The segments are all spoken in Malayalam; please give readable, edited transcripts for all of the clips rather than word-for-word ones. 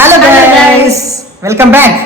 Hello guys, welcome back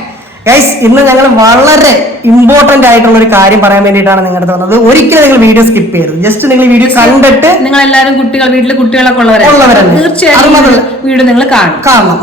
guys. ഇന്ന് ഞങ്ങൾ വളരെ ഇമ്പോർട്ടന്റ് ആയിട്ടുള്ള ഒരു കാര്യം പറയാൻ വേണ്ടിയിട്ടാണ് നിങ്ങളുടെ വന്നത്. ഒരിക്കലും നിങ്ങൾ വീഡിയോ സ്കിപ്പ് ചെയ്യരുത്. ജസ്റ്റ് നിങ്ങൾ വീഡിയോ കണ്ടിട്ട് നിങ്ങൾ എല്ലാവരും വീട്ടിലെ കുട്ടികളൊക്കെ ഉള്ളവരാണ്. തീർച്ചയായും വീഡിയോ നിങ്ങൾ കാണണം.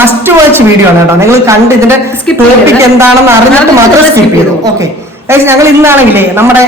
മസ്റ്റ് വാച്ച് വീഡിയോ ആണ് കേട്ടോ. നിങ്ങൾ കണ്ട് ഇതിന്റെ ടോപ്പിക് എന്താണെന്ന് അറിഞ്ഞിട്ട് മാത്രം സ്കിപ്പ് ചെയ്തു. ഓക്കെ ഗൈസ്, ഞങ്ങൾ ഇന്നാണെങ്കിലേ നമ്മുടെ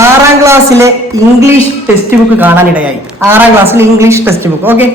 6ാം ക്ലാസ്സിലെ ഇംഗ്ലീഷ് ടെക്സ്റ്റ് ബുക്ക് കാണാനിടയായി. 6ാം ക്ലാസ്സിലെ ഇംഗ്ലീഷ് ടെക്സ്റ്റ് ബുക്ക്. ഓക്കെ,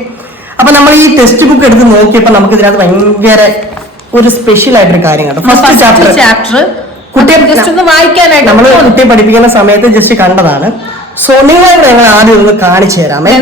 അപ്പൊ നമ്മൾ ഈ ടെക്സ്റ്റ് ബുക്ക് എടുത്ത് നോക്കിയപ്പോ നമുക്ക് ഇതിനകത്ത് ഭയങ്കര ഒരു സ്പെഷ്യൽ ആയിട്ടൊരു കാര്യം കണ്ടു. ഫസ്റ്റ് ചാപ്റ്റർ നമ്മൾ കുട്ടിയെ പഠിപ്പിക്കുന്ന സമയത്ത് ജസ്റ്റ് കണ്ടതാണ്. സോ ഞങ്ങൾ ആദ്യം ഒന്ന് കാണിച്ചു തരാമേ.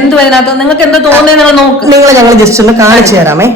നിങ്ങൾക്ക് എന്താ തോന്നുന്നത് ഞങ്ങൾ ജസ്റ്റ് ഒന്ന് കാണിച്ചു തരാമേ.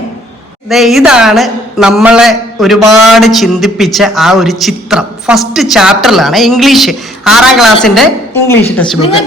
ഇതാണ് നമ്മളെ ഒരുപാട് ചിന്തിപ്പിച്ച ആ ഒരു ചിത്രം. ഫസ്റ്റ് ചാപ്റ്ററിലാണ് ഇംഗ്ലീഷ് 6ാം ക്ലാസ്സിന്റെ ഇംഗ്ലീഷ് ടെക്സ്റ്റ് ബുക്ക്.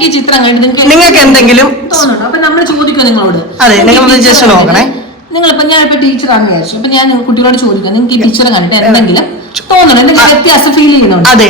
നിങ്ങൾക്ക് എന്തെങ്കിലും നിങ്ങളോട് അതെ, നിങ്ങൾ ജസ്റ്റ് നോക്കണേ. നിങ്ങളിപ്പോ ഞാനിപ്പോ ടീച്ചറാണെന്ന് വിചാരിച്ചു. അപ്പൊ ഞാൻ കുട്ടികളോട് ചോദിക്കാം, നിങ്ങൾക്ക് ഈ ടീച്ചറെ കണ്ടിട്ട് എന്തെങ്കിലും വ്യത്യാസം ഫീൽ ചെയ്യുന്നുണ്ട്? അതെ,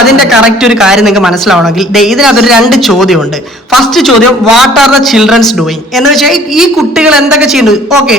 അതിന്റെ കറക്റ്റ് ഒരു കാര്യം നിങ്ങൾക്ക് മനസ്സിലാവണമെങ്കിൽ ഇതിനകത്തൊരു 2 ചോദ്യമുണ്ട്. ഫസ്റ്റ് ചോദ്യം, what are the children's doing എന്ന് വെച്ചാൽ ഈ കുട്ടികൾ എന്തൊക്കെ ചെയ്യുന്നു. ഓക്കെ,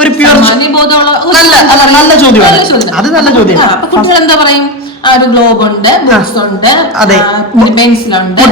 ഒരു പ്യൂർ നല്ല ചോദ്യമാണ്. അത് നല്ല ചോദ്യം. കുട്ടികൾ എന്താ പറയും? ഗ്ലോബ് ഉണ്ട്, ബുക്സ് ഉണ്ട്, അതെ, പെൻസിലുണ്ട്.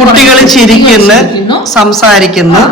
കുട്ടികൾ ചിരിക്കുന്നു, സംസാരിക്കുന്നു,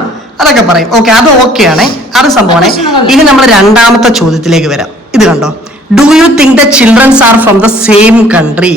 അതൊക്കെ പറയും. ഓക്കെ, അത് ഓക്കെയാണ്, അത് സംഭവമാണ്. ഇനി നമ്മൾ 2ാമത്തെ ചോദ്യത്തിലേക്ക് വരാം. ഇത് കണ്ടോ, do you think the childrens are from the same country?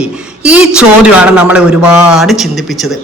ഈ ചോദ്യമാണ് നമ്മളെ ഒരുപാട് ചിന്തിപ്പിച്ചത്.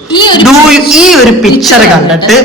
ഈ ഒരു പിക്ചർ കണ്ടിട്ട്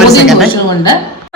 ഒരു സെക്കൻഡ്,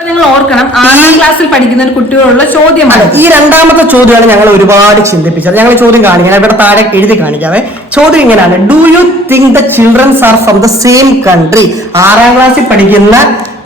നിങ്ങൾ ഓർക്കണം, 6ാം ക്ലാസ്സിൽ പഠിക്കുന്ന ഒരു കുട്ടികളുള്ള ചോദ്യമാണ്. ഈ 2ാമത്തെ ചോദ്യമാണ് ഞങ്ങൾ ഒരുപാട് ചിന്തിപ്പിച്ചത്. ഞങ്ങൾ ചോദ്യം കാണിക്കാം, ഇവിടെ താഴെ എഴുതി കാണിക്കാവേ. ചോദ്യം ഇങ്ങനെയാണ്, do you think the childrens are from the same country? 6ാം ക്ലാസ്സിൽ പഠിക്കുന്ന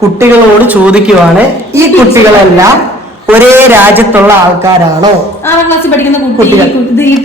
കുട്ടികളോട് ചോദിക്കുവാണ്, ഈ കുട്ടികളെല്ലാം ഒരേ രാജ്യത്തുള്ള ആൾക്കാരാണോ? 6ാം ക്ലാസ്സിൽ പഠിക്കുന്ന കുട്ടികൾ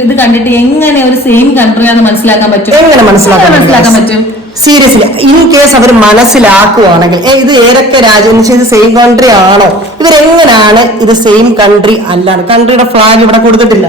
ഇത് കണ്ടിട്ട് എങ്ങനെ ഒരു സെയിം കൺട്രി ആണെന്ന് മനസ്സിലാക്കാൻ പറ്റും? എങ്ങനെ മനസ്സിലാക്കാൻ പറ്റും? സീരിയസ്ലി, ഇൻ കേസ് അവർ മനസ്സിലാക്കുവാണെങ്കിൽ ഇത് ഏതൊക്കെ രാജ്യം ഇത് സെയിം കൺട്രി ആണോ? ഇവരെങ്ങനെയാണ് ഇത് സെയിം കൺട്രി അല്ലാണ്? കൺട്രിയുടെ ഫ്ലാഗ് ഇവിടെ കൊടുത്തിട്ടില്ല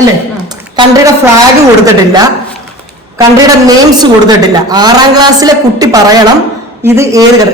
അല്ലേ? കൺട്രിയുടെ ഫ്ലാഗ് കൊടുത്തിട്ടില്ല, കൺട്രിയുടെ നെയിംസ് കൊടുത്തിട്ടില്ല. 6ാം ക്ലാസ്സിലെ കുട്ടി പറയണം ഇത് ഏത്.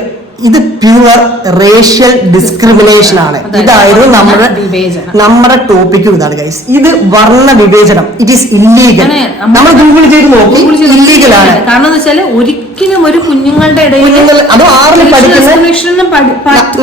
ഇത് പ്യുവർ റേഷ്യൽ ഡിസ്ക്രിമിനേഷൻ ആണ്. ഇതായിരുന്നു നമ്മുടെ ടോപ്പിക്കും ഇതാണ് ഗൈസ്. ഇത് വർണ്ണ വിവേചനം. It is illegal. നമ്മൾ ഗൂഗിൾ ചെയ്ത് നോക്കി, ഇല്ലീഗൽ ആണ്. കാരണം ഒരിക്കലും ഒരു കുഞ്ഞുങ്ങളുടെ ഇടയിൽ അത് 6ൽ പഠിക്കുന്ന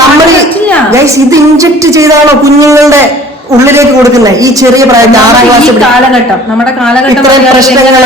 നമ്മൾ ഗൈസ് ഇത് ഇൻജെക്ട് ചെയ്താണോ കുഞ്ഞുങ്ങളുടെ ഉള്ളിലേക്ക് കൊടുക്കുന്നത്? ഈ ചെറിയ പ്രായത്തിൽ 6ാം ക്ലാസ് കാലഘട്ടം, നമ്മുടെ കാലഘട്ടം ഇത്രയും പ്രശ്നങ്ങൾ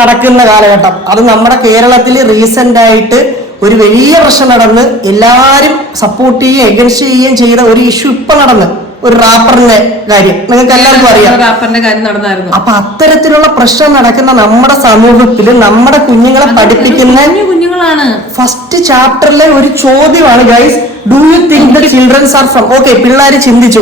നടക്കുന്ന കാലഘട്ടം. അത് നമ്മുടെ കേരളത്തിൽ റീസെന്റ് ആയിട്ട് ഒരു വലിയ പ്രശ്നം നടന്ന് എല്ലാരും സപ്പോർട്ട് ചെയ്യുകയും എഗൻസ്റ്റ് ചെയ്യുകയും ചെയ്ത ഒരു ഇഷ്യൂ ഇപ്പൊ നടന്ന്, ഒരു റാപ്പറിന്റെ കാര്യം നിങ്ങൾക്ക് എല്ലാവർക്കും അറിയാം. റാപ്പറിന്റെ കാര്യം നടന്നായിരുന്നു. അപ്പൊ അത്തരത്തിലുള്ള പ്രശ്നം നടക്കുന്ന നമ്മുടെ സമൂഹത്തിൽ നമ്മുടെ കുഞ്ഞുങ്ങളെ പഠിപ്പിക്കുന്ന കുഞ്ഞുങ്ങളാണ്. ഫസ്റ്റ് ചാപ്റ്ററിലെ ഒരു ചോദ്യമാണ് guys, do you think the childrens are from? Okay, പിള്ളേര് ചിന്തിച്ചു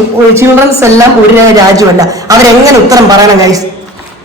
ചിൽഡ്രൻസ് എല്ലാം ഒരു രാജ്യമല്ല. അവരെങ്ങനെ ഉത്തരം പറയണം ഗൈസ്?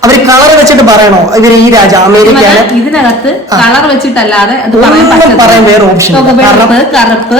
അവര് കളർ വെച്ചിട്ട് പറയണോ ഇവർ ഈ രാജ്യം അമേരിക്കയാണ്? ഇതിനകത്ത് കളർ വെച്ചിട്ടല്ലാതെ പറയാൻ വേറെ ഓപ്ഷൻ കറുപ്പ്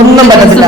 ഒന്നും പറ്റത്തില്ല.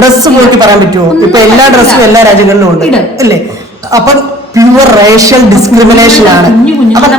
ഡ്രസ്സ് നോക്കി പറയാൻ പറ്റുമോ? ഇപ്പൊ എല്ലാ ഡ്രസ്സും എല്ലാ രാജ്യങ്ങളിലും ഉണ്ട് അല്ലേ? അപ്പൊ പ്യുവർ റേഷ്യൽ ഡിസ്ക്രിമിനേഷൻ ആണ്.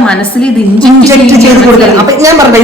മനസ്സിൽ ഇൻജെക്ട് ചെയ്ത് കൊടുക്കണം. അപ്പൊ ഞാൻ പറഞ്ഞത്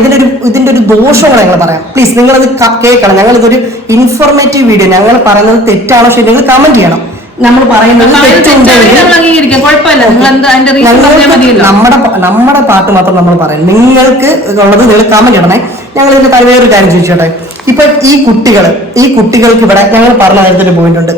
ഇതിന്റെ ഒരു ദോഷങ്ങൾ ഞങ്ങൾ പറയാം. പ്ലീസ് നിങ്ങളത് കേൾക്കണം. ഞങ്ങൾ ഇതൊരു ഇൻഫോർമേറ്റീവ് വീഡിയോ. ഞങ്ങൾ പറയുന്നത് തെറ്റാണോ ശരി നിങ്ങൾ കമന്റ് ചെയ്യണം. നമ്മൾ പറയുന്നത് നമ്മുടെ പാട്ട് മാത്രം നമ്മൾ പറയാം. നിങ്ങൾക്ക് ഉള്ളത് നിങ്ങൾ കമന്റ് ചെയ്യണേ. ഞങ്ങൾ ഇതിന്റെ വേറൊരു കാര്യം ചോദിച്ചോട്ടെ. ഇപ്പൊ ഈ കുട്ടികൾക്ക് ഇവിടെ ഞങ്ങൾ പറഞ്ഞ നേരത്തെ പോയിന്റ് ഉണ്ട്.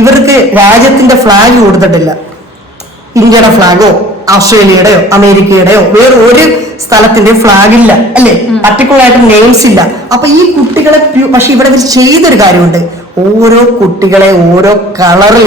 ഇവർക്ക് രാജ്യത്തിന്റെ ഫ്ലാഗ് കൊടുത്തിട്ടില്ല. ഇന്ത്യയുടെ ഫ്ലാഗോ ഓസ്ട്രേലിയയുടെയോ അമേരിക്കയുടെയോ വേറെ ഒരു സ്ഥലത്തിന്റെ ഫ്ലാഗ് ഇല്ല അല്ലേ? പർട്ടിക്കുലർ ആയിട്ട് നെയിംസ് ഇല്ല. അപ്പൊ ഈ കുട്ടികളെ പക്ഷെ ഇവിടെ ഇവർ ചെയ്തൊരു കാര്യമുണ്ട്. ഓരോ കുട്ടികളെ ഓരോ കളറിൽ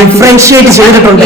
ഡിഫറൻഷിയേറ്റ് ചെയ്തിട്ടുണ്ട്.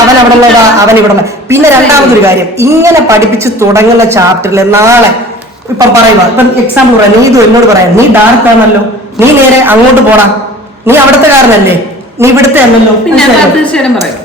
അവൻ അവിടെ ഉള്ളതാ, അവൻ ഇവിടെ. പിന്നെ 2ാമതൊരു കാര്യം, ഇങ്ങനെ പഠിപ്പിച്ച് തുടങ്ങുന്ന ചാപ്റ്ററിൽ നാളെ ഇപ്പൊ പറയുക, ഇപ്പൊ എക്സാമ്പിൾ പറയാം, നീ ഇത് എന്നോട് പറയാം, നീ ഡാർക്ക് ആണല്ലോ, നീ നേരെ അങ്ങോട്ട് പോടാ, നീ അവിടുത്തെ കാരനല്ലേ, നീ ഇവിടുത്തെ അല്ലല്ലോ.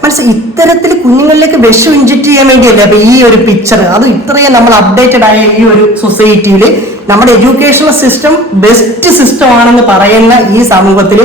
മനസ്സിലായി? ഇത്തരത്തിൽ കുഞ്ഞുങ്ങളിലേക്ക് വിഷം ഇൻജെക്ട് ചെയ്യാൻ വേണ്ടിയല്ലേ അപ്പൊ ഈ ഒരു പിക്ചർ. അത് ഇത്രയും നമ്മൾ അപ്ഡേറ്റഡ് ആയ ഈ ഒരു സൊസൈറ്റിയിൽ നമ്മുടെ എഡ്യൂക്കേഷണൽ സിസ്റ്റം ബെസ്റ്റ് സിസ്റ്റം ആണെന്ന് പറയുന്ന ഈ സമൂഹത്തിൽ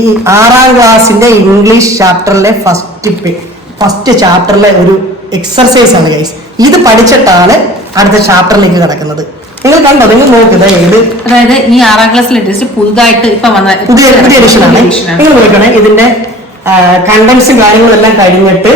ഈ 6ാം ക്ലാസ്സിന്റെ ഇംഗ്ലീഷ് ചാപ്റ്ററിലെ ഫസ്റ്റ് ചാപ്റ്ററിലെ ഒരു എക്സർസൈസ് ആണ് ഗൈസ്. ഇത് പഠിച്ചിട്ടാണ് അടുത്ത ചാപ്റ്ററിലേക്ക് കിടക്കുന്നത്. നിങ്ങൾ കണ്ടോ? നിങ്ങൾ നോക്കുക ഇത് അതായത് ഈ 6ാം ക്ലാസ്സിലെ ടെസ്റ്റ് പുതുതായിട്ട് ഇപ്പൊ വന്ന പുതിയ എഡിഷൻ ആണ്. നിങ്ങൾ നോക്കണേ ഇതിന്റെ കണ്ടന്റ്സും കാര്യങ്ങളും എല്ലാം കഴിഞ്ഞിട്ട്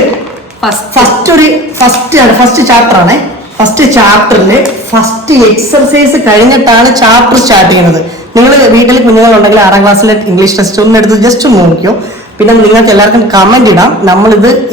ഫസ്റ്റ് ചാപ്റ്റർ ആണ്. ഫസ്റ്റ് ചാപ്റ്ററില് ഫസ്റ്റ് എക്സർസൈസ് കഴിഞ്ഞിട്ടാണ് ചാപ്റ്റർ സ്റ്റാർട്ട് ചെയ്യുന്നത്. നിങ്ങൾ വീട്ടിൽ കുഞ്ഞുങ്ങളുണ്ടെങ്കിൽ 6ാം ക്ലാസ്സിലെ ഇംഗ്ലീഷ് ടെസ്റ്റ് ഒന്ന് എടുത്ത് ജസ്റ്റ് നോക്കിയോ. പിന്നെ നിങ്ങൾക്ക് എല്ലാവർക്കും കമന്റ് ഇടാം.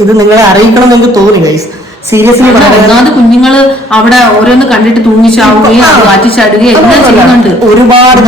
ഇത് നിങ്ങളെ അറിയിക്കണം എന്ന് എനിക്ക് തോന്നി ഗൈസ്. സീരിയസ്ലി ഒന്നാമത് കുഞ്ഞുങ്ങള് അവിടെ ഓരോന്ന് കണ്ടിട്ട് തൂങ്ങിച്ചാവുകയും മാറ്റിച്ചാടുകയും എല്ലാം ചെയ്യുന്നുണ്ട്. ഒരുപാട്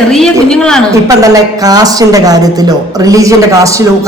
ചെറിയ കുഞ്ഞുങ്ങളാണ്. ഇപ്പം തന്നെ കാസ്റ്റിന്റെ കാര്യത്തിലോ റിലീജിയന്റെ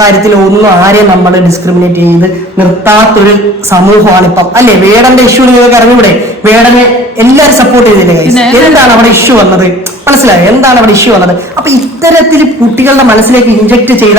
കാര്യത്തിലോ ഒന്നും ആരെയും നമ്മൾ ഡിസ്ക്രിമിനേറ്റ് ചെയ്ത് നിർത്താത്തൊരു സമൂഹമാണ് ഇപ്പം, അല്ലെ? വേടന്റെ ഇഷ്യൂ നിങ്ങൾക്ക് അറിഞ്ഞൂടെ? വേടനെ എല്ലാരും സപ്പോർട്ട് ചെയ്തില്ലേ ഗൈസ്? എന്താണ് അവിടെ ഇഷ്യൂ വന്നത്? മനസ്സിലായോ എന്താണ് അവിടെ ഇഷ്യൂ വന്നത്? അപ്പൊ ഇത്തരത്തിൽ കുട്ടികളുടെ മനസ്സിലേക്ക് ഇൻജക്ട് ചെയ്ത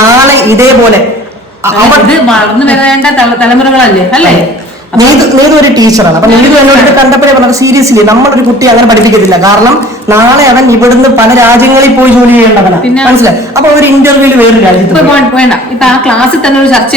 നാളെ ഇതേപോലെ ഇത് വളർന്നു വരേണ്ട തലമുറകളല്ലേ, അല്ലേ? നീതു ഒരു ടീച്ചറാണ്. അപ്പൊ നീതു എന്നോട് കണ്ടപ്പോഴേ പറഞ്ഞത് സീരിയസ്ലി നമ്മളൊരു കുട്ടി അങ്ങനെ പഠിപ്പിക്കത്തില്ല. കാരണം നാളെ അവൻ ഇവിടുന്ന് പല രാജ്യങ്ങളിൽ പോയി ജോലി ചെയ്യേണ്ടവനാണ്. മനസ്സിലായി? അപ്പൊ ഒരു ഇന്റർവ്യൂല് വേറൊരു രാജ്യത്ത് വേണ്ട. ഇപ്പൊ ആ ക്ലാസ്സിൽ തന്നെ ഒരു ചർച്ച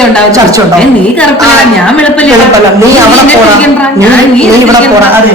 ഉണ്ടാവും. നീ കറുപ്പല്ല, ഞാൻ വെളുപ്പല്ല, നീ ഇവിടെ പോടാ. അതെ,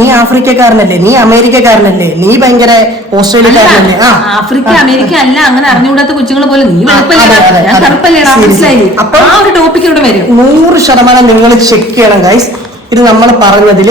നീ ആഫ്രിക്കക്കാരനല്ലേ, നീ അമേരിക്കക്കാരനല്ലേ, നീ ഭയങ്കര ഓസ്ട്രേലിയക്കാരനല്ലേ? ആഫ്രിക്ക അമേരിക്ക അല്ല, അങ്ങനെ അറിഞ്ഞുകൂടാത്ത കൊച്ചുങ്ങൾ പോലെ നീ വെളുപ്പല്ല, ഞാൻ കറുപ്പല്ലേടാ. മനസ്സിലായി? അപ്പൊ ആ ഒരു ടോപ്പിക് ഇവിടെ വരും. 100% നിങ്ങൾ ചെക്ക് ചെയ്യണം ഗൈസ്. ഇത് നമ്മൾ പറഞ്ഞതിൽ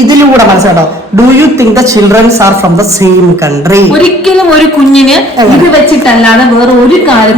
ഇതിലൂടെ മനസ്സിലാട്ടോ. Do you think the childrens are from the same country? ഒരിക്കലും ഒരു കുഞ്ഞിന് ഇത് വെച്ചിട്ടല്ലാതെ വേറെ ഒരു കാര്യം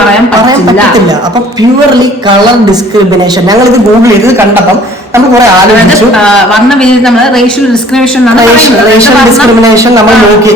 പറയാൻ പറ്റത്തില്ല. അപ്പൊ പ്യൂർലി കളർ ഡിസ്ക്രിമിനേഷൻ. ഞങ്ങൾ ഇത് ഗൂഗിൾ ചെയ്ത് കണ്ടപ്പം നമ്മൾ കുറെ ആലോചിച്ചു. റേഷ്യൽ ഡിസ്ക്രിമിനേഷൻ നമ്മൾ നോക്കി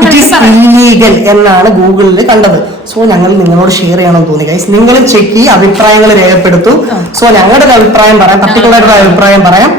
ഇറ്റ് ഈസ് ഇല്ലീഗൽ എന്നാണ് ഗൂഗിളിൽ കണ്ടത്. സോ ഞങ്ങൾ നിങ്ങളോട് ഷെയർ ചെയ്യണമെന്ന് തോന്നി ഗൈസ്. നിങ്ങൾ ചെക്ക് ചെയ്ത് അഭിപ്രായങ്ങൾ രേഖപ്പെടുത്തു. സോ ഞങ്ങളുടെ ഒരു അഭിപ്രായം പറയാം, പർട്ടിക്കുലർ അഭിപ്രായം പറയാം.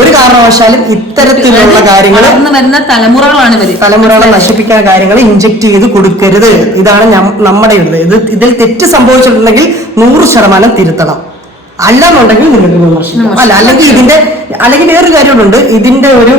ഒരു കാരണവശാലും ഇത്തരത്തിലുള്ള കാര്യങ്ങൾ തലമുറകളെ നശിപ്പിക്കുന്ന കാര്യങ്ങൾ ഇൻജെക്ട് ചെയ്ത് കൊടുക്കരുത്. ഇതാണ് നമ്മുടെ ഇതിൽ തെറ്റ് സംഭവിച്ചിട്ടുണ്ടെങ്കിൽ 100% തിരുത്തണം. അല്ലാന്നുണ്ടെങ്കിൽ നിങ്ങൾക്ക് വിമർശിക്കാം. അല്ലെങ്കിൽ വേറൊരു കാര്യമുണ്ട്. ഇതിന്റെ ഒരു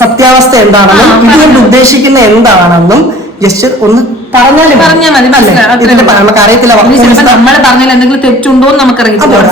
സത്യാവസ്ഥ എന്താണെന്നും ഇതുകൊണ്ട് ഉദ്ദേശിക്കുന്ന എന്താണെന്നും ജസ്റ്റ് ഒന്ന് പറഞ്ഞാൽ മതി. നമുക്ക് അറിയത്തില്ല,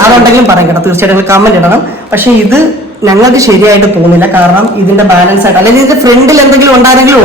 അതുണ്ടെങ്കിലും പറയണം. തീർച്ചയായിട്ടും കമന്റ് ഇടണം. പക്ഷെ ഇത് ഞങ്ങൾക്ക് ശരിയായിട്ട് തോന്നില്ല. കാരണം ഇതിന്റെ ബാലൻസ് ആയിട്ട് അല്ലെങ്കിൽ ഇതിന്റെ ഫ്രണ്ടിൽ എന്തെങ്കിലും ഉണ്ടായിരുന്നെങ്കിലും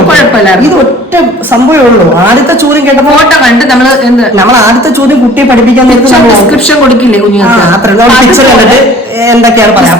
ഇത് ഒറ്റ സംഭവമേ ഉള്ളൂ. ആദ്യത്തെ ചോദ്യം കേട്ടപ്പോ നമ്മൾ ആദ്യത്തെ ചോദ്യം കുട്ടിയെ പഠിപ്പിക്കാൻ ഡിസ്ക്രിപ്ഷൻ കൊടുക്കില്ലേ പിക്ചർ കണ്ടിട്ട് എന്തൊക്കെയാണ് പറയാം.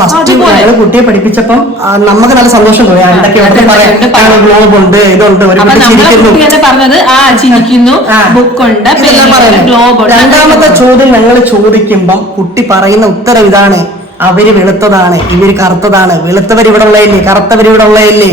ഫസ്റ്റ് ഞങ്ങൾ കുട്ടിയെ പഠിപ്പിച്ചപ്പം നമുക്ക് നല്ല സന്തോഷം തോന്നി. എന്തൊക്കെയാണ് പറയാം, ഗ്ലോബ് ഉണ്ട്, ഇതുണ്ട്, ഒരു രണ്ടാമത്തെ ചോദ്യം ഞങ്ങൾ ചോദിക്കുമ്പം കുട്ടി പറയുന്ന ഉത്തരം ഇതാണ്: അവര് വെളുത്തതാണ്, ഇവര് കറുത്തതാണ്, വെളുത്തവർ ഇവിടെ ഉള്ളതല്ലേ, കറുത്തവർ ഇവിടെ ഉള്ളതല്ലേ.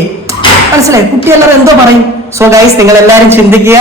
മനസ്സിലായി? കുട്ടി എല്ലാവരും എന്തോ പറയും. സോ ഗൈസ്, നിങ്ങൾ എല്ലാരും ചിന്തിക്കുക,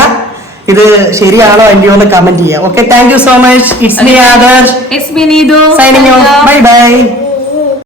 ഇത് ശരിയാണോ അല്ലയോ എന്ന് കമന്റ് ചെയ്യുക. Okay, thank you so much. It's me Adarsh, it's me Neethu, signing off. Bye bye.